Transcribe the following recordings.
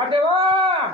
हा देवा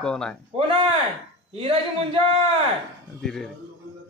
कोण आहे? कोण आहे? हिराची मुंजाय. धीरे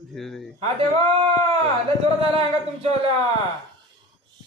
धीरे. हा देवा लय जोरात आला अंगात तुमच्या.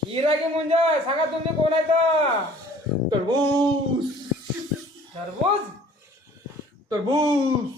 हिराची मुंजाय सांगा तुम्ही कोण आहे तर? टरबूज टरबूज टरबूज.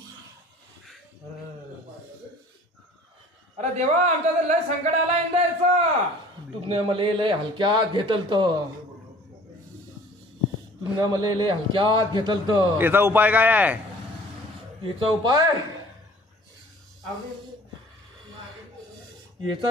अरे देवा आमच्या तर लय संकट आला इंदायचं. तुमने मला लय हलक्यात घेतल तर तुमने मला लय हलक्यात घेतल तर याचा उपाय काय आहे? याचा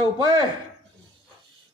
उपाय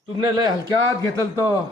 तुमने लय हलक्यात घेतल तर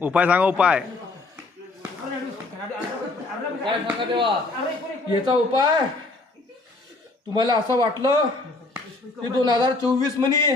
उपाय सांगा उपाय. काय सांगा देवा? याचा उपाय तुम्हाला असं वाटलं की 2024 म्हणे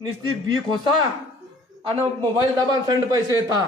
नुसती बी खोसा आणि मोबाईल दाबान संड पैसे येता.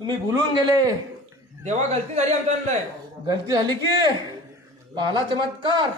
तुम्ही भुलून गेले. देवा गलती झाली आमच्या लय. गलती झाली की पाहला चमत्कार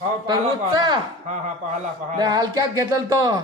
हा पाहला टरबूजचा. हा हा पाहला लय पाहला. हलक्यात घेतल तर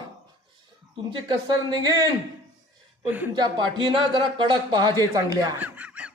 तुमची कसर निघेन पण तुमच्या पाठीनं जरा कडक पाहायचे चांगल्या.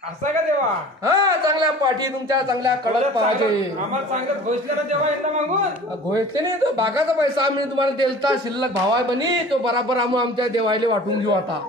असं का देवा? हा चांगल्या पाठी तुमच्या चांगल्या कडक पाहायचे. आम्हाला सांगत घोषले ना देवा एकदा मागून. घोयचे नाही तो बागाचा पैसा आम्ही तुम्हाला देलता शिल्लक भावा बनी तो बराबर आम्ही आमच्या देवायला वाटून घेऊ. आता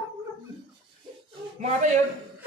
मग आता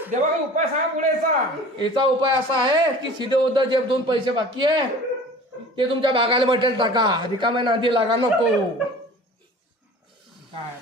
देवा काही उपाय सांगा पुढे याचा. याचा उपाय असा आहे की सीधे उद्या जे 2 पैसे बाकी आहे ते तुमच्या बागाला भेटेल टाका. रिकाम्या नादी लागा नको. काय